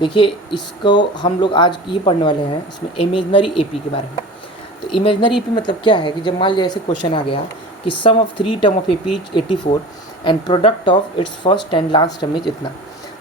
देखिए इसको हम लोग आज ये पढ़ने वाले हैं इसमें इमेजनरी एपी के बारे में। तो इमेजनरी एपी मतलब क्या है कि जब मान लिया ऐसे क्वेश्चन आ गया कि sum of 3 term of AP is 84 and product of its first and last term is इतना।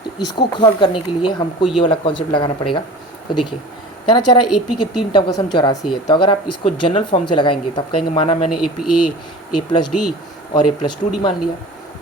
तो इसको सॉल्व करने के लिए हमको ये वाला कॉन्सेप्ट लगाना पड़ेगा। तो देखिए कहना चाह रहा है एपी के 3 टर्म का सम 84 है। तो अगर आप इसको जनरल फॉर्म से लगाएंगे तो आप कहेंगे माना मैंने एपी ए प्लस डी और ए प्लस 2 डी मान लिया,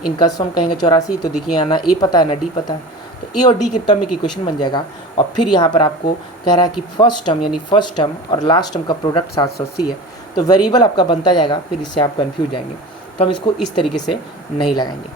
इनका सम कहेंगे 84। तो देखिए यहाँ ना ए पता है ना डी पता है, तो ए और डी के टर्म एक इक्वेशन बन जाएगा। और फिर यहाँ पर आपको कह रहा है कि फर्स्ट टर्म यानी फर्स्ट टर्म और लास्ट टर्म का प्रोडक्ट 780 है। तो वेरिएबल आपका बनता जाएगा, फिर इससे आप कन्फ्यूज जाएंगे। तो हम इसको इस तरीके से नहीं लगाएंगे,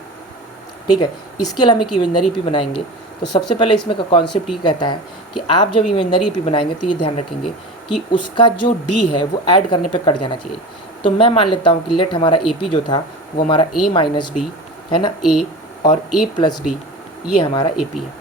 ठीक है। इसके लिए हम एक इमेजनरी एपी बनाएंगे। तो सबसे पहले इसमें का कॉन्सेप्ट ये कहता है कि आप जब इमेजनरी एपी बनाएंगे तो ये ध्यान रखेंगे कि उसका जो डी है वो ऐड करने पे कट जाना चाहिए। तो मैं मान लेता हूँ कि लेट हमारा एपी जो था वो हमारा ए माइनस डी है ना, ए और ए प्लस डी, ये हमारा एपी है।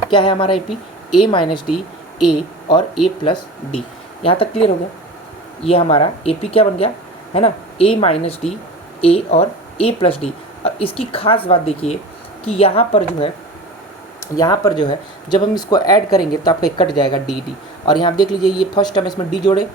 क्या है हमारा एपी? ए माइनस डी, ए और ए प्लस डी। यहाँ तक क्लियर हो गया? ये हमारा एपी क्या बन गया है ना, ए माइनस डी, ए और ए प्लस डी। अब इसकी खास बात देखिए कि यहाँ पर जो है जब हम इसको ऐड करेंगे तो आपका कट जाएगा डी डी। और यहाँ देख लीजिए ये फर्स्ट टर्म इसमें डी जोड़े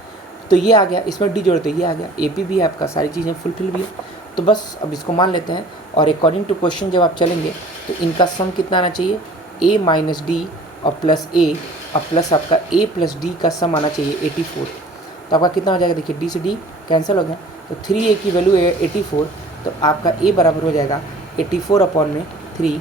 तो ये आ गया, इसमें डी जोड़े तो ये आ गया। एपी भी है आपका, सारी चीज़ें फुलफिल भी है। तो बस अब इसको मान लेते हैं और अकॉर्डिंग टू क्वेश्चन जब आप चलेंगे तो इनका सम कितना आना चाहिए? ए माइनस डी और प्लस ए और प्लस आपका ए प्लस डी का सम आना चाहिए 84। तो आपका कितना हो जाएगा? देखिए डी से डी कैंसिल हो गया, तो 3a की वैल्यू है 84। तो आपका a बराबर हो जाएगा 84 अपॉन में 3,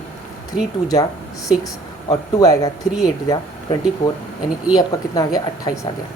3 2 जा 6 और 2 आएगा, 3 8 जा 24, यानी a आपका कितना आ गया? 28 आ गया।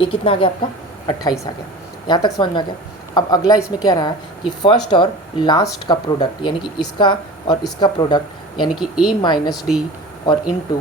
a कितना आ गया आपका? 28 आ गया। यहाँ तक समझ में आ गया? अब अगला इसमें क्या रहा कि फर्स्ट और लास्ट का प्रोडक्ट यानी कि इसका और इसका प्रोडक्ट यानी कि a माइनस डी और इंटू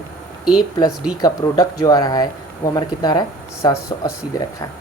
ए प्लस डी का प्रोडक्ट जो आ रहा है वो हमारा कितना आ रहा है? 780 दे रखा है।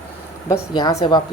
बस यहाँ से अब आप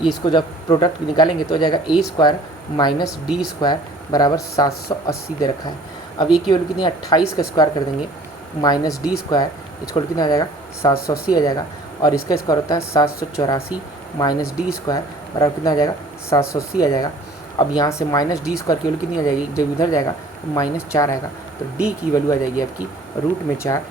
इसको जब प्रोडक्ट निकालेंगे तो हो जाएगा ए स्क्वायर माइनस डी स्क्वायर बराबर 780 दे रखा है। अब ए की वैल्यू कितनी? 28 का स्क्वायर कर देंगे माइनस डी स्क्वायर, इसको कितना आ जाएगा? 780 आ जाएगा। और इसका स्क्वायर होता है 784 माइनस डी स्क्वायर बराबर कितना आ जाएगा? 780 आ जाएगा। अब यहाँ से माइनस डी स्क्वायर की वैल्यू कितनी आ जाएगी? जब इधर जाएगा तो -4 आएगा, तो डी की वैल्यू आ जाएगी आपकी √4,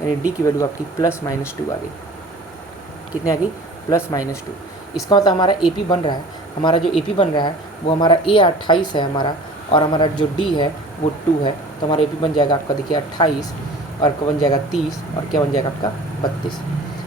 यानी डी की वैल्यू आपकी +-2 आ गई। कितनी आ गई? +-2। इसका मतलब हमारा एपी बन रहा है, हमारा जो एपी बन रहा है वो हमारा ए 28 है हमारा, और हमारा जो डी है वो 2 है। तो हमारा एपी बन जाएगा आपका देखिए 28 और क्या बन जाएगा 30 और क्या बन जाएगा आपका 32।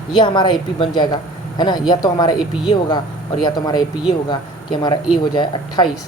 ये हमारा एपी बन जाएगा है ना। या तो हमारा एपी ये होगा और या तो हमारा एपी ये होगा कि हमारा ए हो जाए 28,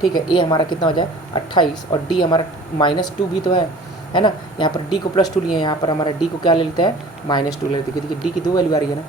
ठीक है। ए हमारा कितना हो जाए 28 और डी हमारा -2 भी तो है ना। यहाँ पर डी को +2 लिए, यहाँ पर हमारा डी को क्या ले लेते हैं? -2 ले लेते हैं। देखिए डी की 2 वैल्यू आ रही है ना,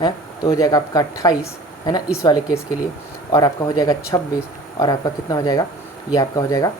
है तो हो जाएगा आपका 28 है ना इस वाले केस के लिए, और आपका हो जाएगा 26 और आपका कितना हो जाएगा? ये आपका हो जाएगा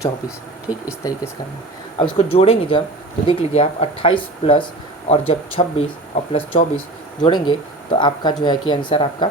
24, ठीक। इस तरीके से करना है। अब इसको जोड़ेंगे जब तो देख लीजिए आप 28 प्लस और जब 26 और प्लस 24 जोड़ेंगे तो आपका जो है कि आंसर आपका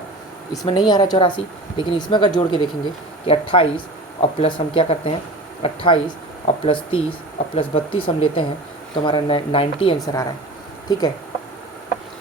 इसमें नहीं आ रहा 84, लेकिन इसमें अगर जोड़ के देखेंगे कि 28 और प्लस हम क्या करते हैं 28 और प्लस 30 और प्लस 32 हम लेते हैं तो हमारा 90 आंसर आ रहा है, ठीक है।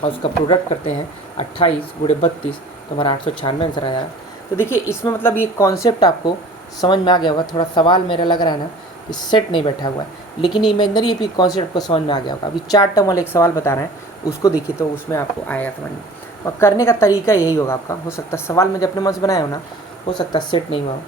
और उसका प्रोडक्ट करते हैं 28 × 32 तो हमारा 896 आंसर आ जाएगा। तो देखिए इसमें मतलब ये कॉन्सेप्ट आपको समझ में आ गया होगा। थोड़ा सवाल मेरा लग रहा है ना कि सेट नहीं बैठा हुआ है, लेकिन इमेजनरी एपी कॉन्सेप्ट को समझ में आ गया होगा। अभी 4 टर्म वाला एक सवाल बता रहे हैं, उसको देखिए तो उसमें आपको आएगा समझ में। और करने का तरीका यही होगा आपका। हो सकता है सवाल में जब अपने मन से बनाया हो ना, हो सकता है सेट नहीं हुआ हो।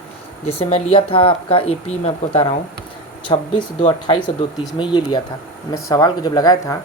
जैसे मैं लिया था आपका एपी, मैं आपको बता रहा हूँ 26, 2 28 और 2 30 में ये लिया था। मैं सवाल को जब लगाया था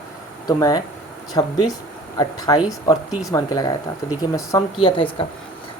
तो मैं 26, 28 और 30 मान के लगाया था। तो देखिए मैं सम किया था इसका,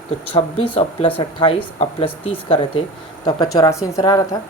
तो 26 और प्लस 28 और प्लस 30 कर रहे थे तो आपका 84 आंसर आ रहा था,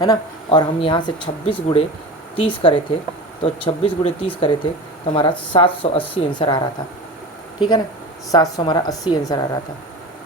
है ना। और हम यहाँ से 26 × 30 करे थे, तो 26 × 30 करे थे तो हमारा 780 आंसर आ रहा था, ठीक है ना। 700 हमारा 80 आंसर आ रहा था,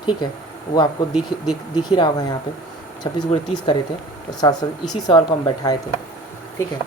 ठीक है। वो आपको दिख ही रहा होगा यहाँ पे 26 × 30 करे थे तो 700। इसी सवाल को हम बैठाए थे, ठीक है।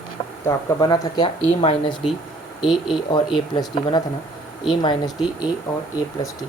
तो आपका बना था क्या? ए माइनस डी, ए और ए प्लस डी बना था ना, ए माइनस डी, ए और ए प्लस डी।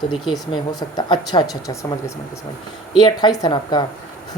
तो देखिए इसमें हो सकता अच्छा समझ गए। ए 28 था ना आपका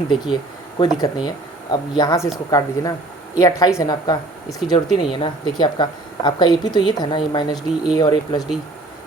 देखिए कोई दिक्कत नहीं है। अब यहाँ से इसको काट दीजिए ना, ए 28 है ना आपका, इसकी ज़रूरत ही नहीं है ना। देखिए आपका ए पी तो ये था ना, ए माइनस डी, ए और ए प्लस डी,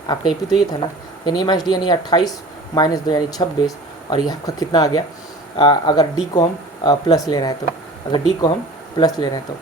आपका ए पी तो ये था ना। यानी ए माइनस डी यानी 28 - 2 यानी 26, और ये आपका कितना आ गया? अगर डी को हम प्लस ले रहे हैं तो,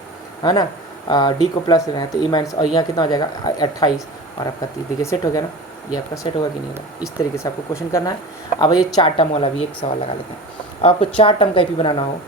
है ना। डी को प्लस लेना है तो ए माइनस, और यहाँ कितना हो जाएगा 28 और आपका 30। देखिए सेट हो गया ना, ये आपका सेट होगा कि नहीं होगा। इस तरीके से आपको क्वेश्चन करना है। अब ये 4 टर्म वाला भी एक सवाल लगा लेते हैं। अब आपको 4 टर्म का एपी बनाना हो,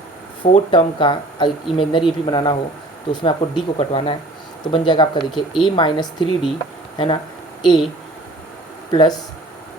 4 टर्म का इमेजनरी एपी बनाना हो तो उसमें आपको डी को कटवाना है। तो बन जाएगा आपका, देखिए ए माइनस 3d है ना, ए प्लस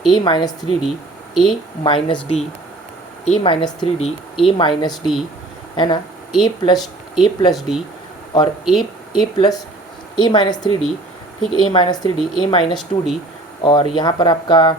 ए माइनस 3d ए माइनस डी, ए माइनस 3d ए माइनस डी है ना, ए प्लस डी और ए प्लस ए माइनस 3d, ठीक है, ए माइनस 3d ए माइनस 2d और यहाँ पर आपका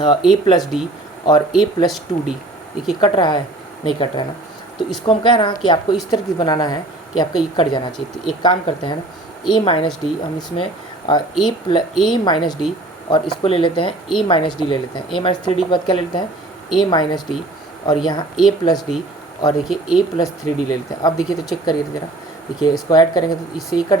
ए प्लस डी और ए प्लस 2d। देखिए कट रहा है, नहीं कट रहा है ना, तो इसको हम कह रहे हैं कि आपको इस तरह की बनाना है कि आपका ये कट जाना चाहिए। तो एक काम करते हैं ना, ए माइनस डी हम इसमें ए माइनस डी और इसको ले लेते हैं ए माइनस डी ले लेते हैं। ए माइनस 3d के बाद क्या ले लेते हैं, ए माइनस डी और यहाँ ए प्लस डी और देखिए ए प्लस 3d ले लेते हैं। अब देखिए तो चेक करिए तो जरा, देखिए इसको ऐड करेंगे तो इससे ये कट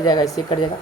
जाएगा, इससे कट जाएगा।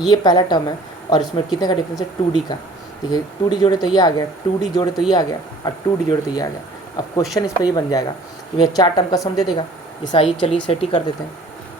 ये पहला टर्म है और इसमें कितने का डिफरेंस है, 2d का। देखिए 2d जोड़े तो ये आ गया, 2d जोड़े तो ये आ गया और 2d जोड़े तो ये आ गया। अब क्वेश्चन इस पर ये बन जाएगा कि भैया 4 टर्म का सम दे देगा। इस आइए चलिए सेट ही कर देते हैं,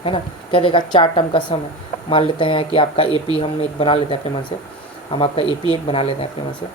है ना। क्या देगा, 4 टर्म का सम है। मान लेते हैं कि आपका एपी हम एक बना लेते हैं अपने मन से, हम आपका एपी एक बना लेते हैं अपने मन से,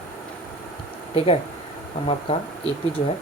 ठीक है। हम आपका एपी जो है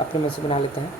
अपने मन से बना लेते हैं।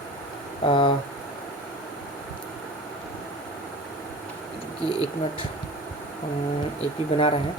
कि 1 मिनट, एपी बना रहे हैं।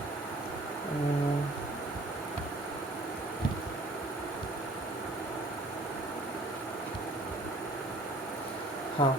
हाँ,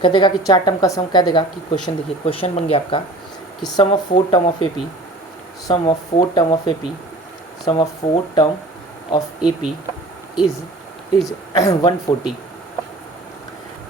क्या देगा कि 4 टर्म का सम, क्या देगा कि क्वेश्चन, देखिए क्वेश्चन बन गया आपका कि sum of 4 term of AP, sum of 4 term of AP, sum of 4 term of AP is 140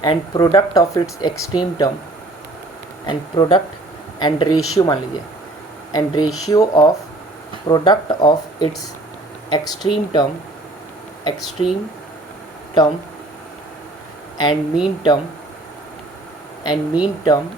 and product of its extreme term and product and ratio, मान लीजिए and ratio of product of its extreme term and mean term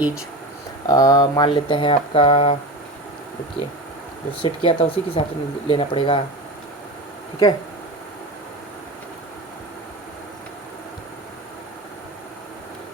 is मान लेते हैं आपका, देखिए जो set किया था उसी के हिसाब से लेना पड़ेगा, ठीक है।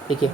देखिए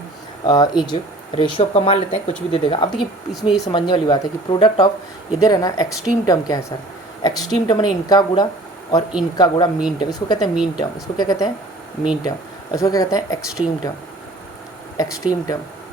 इज रेशियो आपका मान लेते हैं, कुछ भी दे देगा। अब देखिए इसमें ये समझने वाली बात है कि प्रोडक्ट ऑफ, इधर है ना एक्सट्रीम टर्म क्या है सर, एक्सट्रीम टर्म ने इनका गुणा और इनका गुणा मीन टर्म, इसको कहते हैं मीन टर्म, इसको क्या कहते हैं मीन टर्म, इसको क्या कहते हैं एक्सट्रीम टर्म,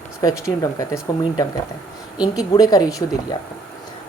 इसको एक्सट्रीम टर्म कहते हैं, इसको मीन टर्म कहते हैं। इनके गुणे का रेशियो दे दिया आपको।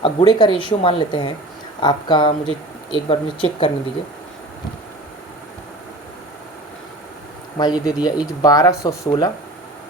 अब गुणे का रेशियो मान लेते हैं आपका, मुझे एक बार मुझे चेक करने दीजिए। मान लीजिए दे दिया इज 1216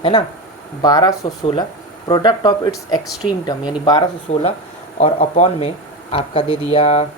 है ना, 1216 product of its extreme term, यानी 1216 और अपॉन में आपका दे दिया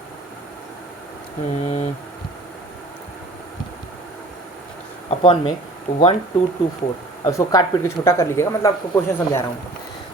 अपॉन में 1224। अब इसको काट पीट के छोटा कर लीजिएगा, मतलब आपको क्वेश्चन समझा रहा हूँ।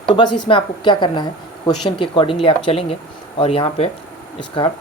तो बस इसमें आपको क्या करना है, क्वेश्चन के अकॉर्डिंगली आप चलेंगे और यहाँ पे इसका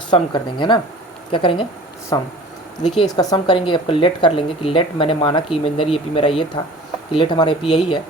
सम कर देंगे ना। क्या करेंगे, सम। देखिए इसका सम करेंगे, आपका लेट कर लेंगे कि लेट मैंने माना कि इमेजनरी एपी मेरा ये था कि लेट हमारा एपी यही है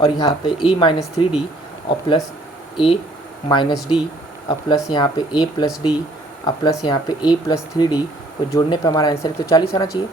और यहाँ पे ए माइनस 3d और प्लस ए माइनस डी और प्लस यहाँ पे ए प्लस डी और प्लस यहाँ पे ए प्लस 3d को जोड़ने पे हमारा आंसर तो 40 आना चाहिए।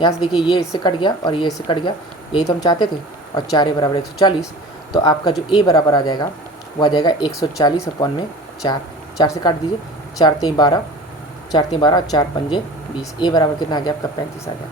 यहाँ से देखिए ये इससे कट गया और ये इससे कट गया, यही तो हम चाहते थे, और 4 ए बराबर 140। तो आपका जो ए बराबर आ जाएगा वो आ जाएगा 140 अपॉन में 4 से काट दीजिए, 4 3 12 और 4 पंजे 20। ए बराबर कितना आ गया आपका 35 आ गया,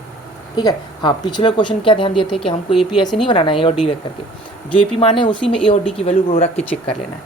ठीक है। हाँ, पिछले क्वेश्चन क्या ध्यान दिए थे कि हमको एपी ऐसे नहीं बनाना है ए और डी रख करके, जो एपी माने उसी में ए और डी की वैल्यू को रख के चेक कर लेना है,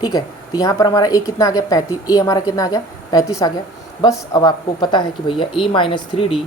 ठीक है। तो यहाँ पर हमारा ए कितना आ गया 35, ए हमारा कितना आ गया 35 आ गया। बस अब आपको पता है कि भैया ए माइनस 3d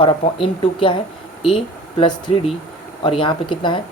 और अपॉन इंटू क्या है ए प्लस 3d और यहाँ पे कितना है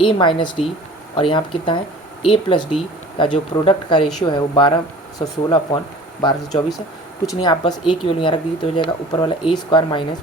ए माइनस डी और यहाँ पे कितना है ए प्लस डी का जो प्रोडक्ट का रेशियो है वो 1216 अपॉन 1224 है। कुछ नहीं, आप बस ए की वैल्यू यहाँ रख दीजिए तो हो जाएगा ऊपर वाला ए स्क्वायर माइनस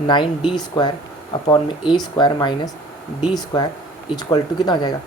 9d² अपॉन में a square minus d square equal to कितना हो जाएगा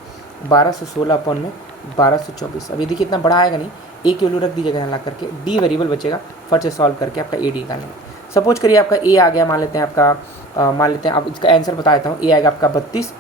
1216 अपॉन में 1224। अब ये देखिए इतना बड़ा आएगा नहीं, ए की वैल्यू रख दीजिएगा यहाँ ला करके, डी वेरिएबल बचेगा, फट से सॉल्व करके आपका ए डी निकालेंगे। सपोज करिए आपका ए आ गया, मान लेते हैं आपका मान लेते हैं, अब इसका आंसर बता देता हूँ। ए आएगा आपका 32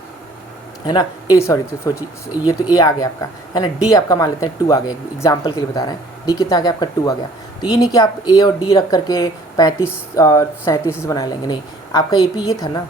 है ना, ए सॉरी तो सोचिए ये तो ए आ गया आपका है ना, डी आपका मान लेते हैं 2 आ गया, एग्जाम्पल के लिए बता रहे हैं। डी कितना आ गया आपका 2 आ गया। तो ये नहीं कि आप ए और डी रख करके 35 और 37 बना लेंगे, नहीं, आपका ए पी ये था ना,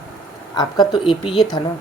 आपका तो ए पी ये था ना,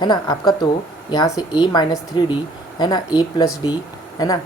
है ना, आपका तो यहाँ से a माइनस 3d है ना, a प्लस डी है ना,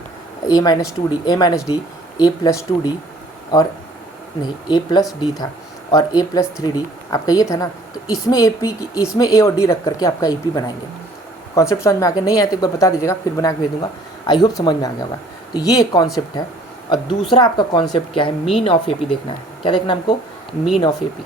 a minus 2d, a minus D, a plus 2d और नहीं a प्लस डी था और a प्लस 3d आपका ये था ना। तो इसमें ए पी की, इसमें a और d रख करके आपका ए पी बनाएंगे। कॉन्सेप्ट समझ में आ गया? नहीं आया तो एक बार बता दीजिएगा, फिर बना के भेज दूँगा। आई होप समझ में आ गया होगा। तो ये एक कॉन्सेप्ट है। और दूसरा आपका कॉन्सेप्ट क्या है, मीन ऑफ ए पी देखना है। क्या देखना है हमको? Mean of A P.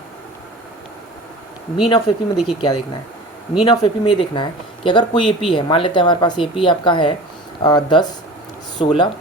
Mean of A P में देखिए क्या देखना है, मीन ऑफ ए पी में ये देखना है कि अगर कोई ए पी है, मान लेते हैं हमारे पास ए पी आपका है 10, 16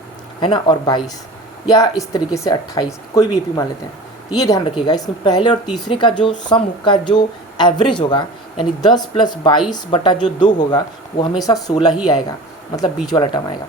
है ना और 22 या इस तरीके से 28, कोई भी ए पी मान लेते हैं। तो ये ध्यान रखिएगा, इसमें पहले और तीसरे का जो सम का जो एवरेज होगा, यानी 10 प्लस 22 बटा जो 2 होगा वो हमेशा 16 ही आएगा, मतलब बीच वाला टर्म आएगा।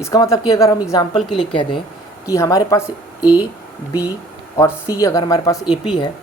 इसका मतलब कि अगर हम एग्जाम्पल के लिए कह दें कि हमारे पास ए बी और सी अगर हमारे पास ए पी है,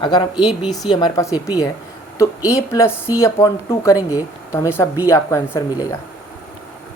अगर हम ए बी सी हमारे पास ए पी है, तो a प्लस सी अपॉन 2 करेंगे तो हमेशा b आपको आंसर मिलेगा।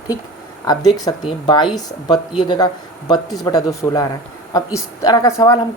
ठीक, आप देख सकते हैं 22 ये जगह 32 बटा 2 16 आ रहा है। अब इस तरह का सवाल हम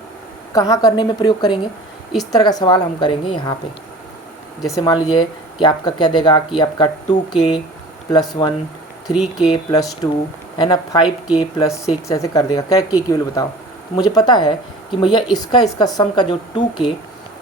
कहाँ करने में प्रयोग करेंगे? इस तरह का सवाल हम करेंगे यहाँ पे। जैसे मान लीजिए कि आपका क्या देगा कि आपका 2k प्लस 1, 3k प्लस 2 है ना, 5k प्लस 6 ऐसे कर देगा। क्या k की वैल्यू बताओ? तो मुझे पता है कि भैया इसका सम का जो 2k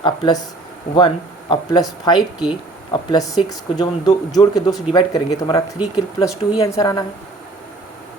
और प्लस 1 और प्लस 5k और प्लस 6 को जो हम दो जोड़ के 2 से डिवाइड करेंगे तो हमारा 3k प्लस 2 ही आंसर आना है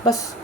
बस।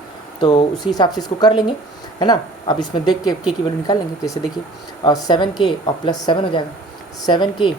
तो उसी हिसाब से इसको कर लेंगे, है ना। अब इसमें देख के k की वैल्यू निकाल लेंगे। जैसे देखिए 7k और प्लस 7 हो जाएगा, 7k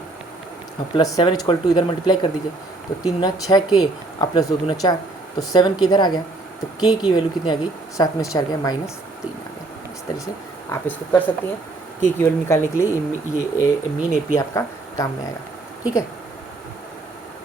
और प्लस 7 इक्वल टू इधर मल्टीप्लाई कर दीजिए तो 3 दूना 6k और प्लस 2 दूना 4, तो 7k इधर आ गया। तो k की वैल्यू कितनी आ गई? 7 में से 4 गया -3 आ गया। इस तरह से आप इसको कर सकती हैं। k की वैल्यू निकालने के लिए ये मीन ए पी आपका काम में आएगा। ठीक है।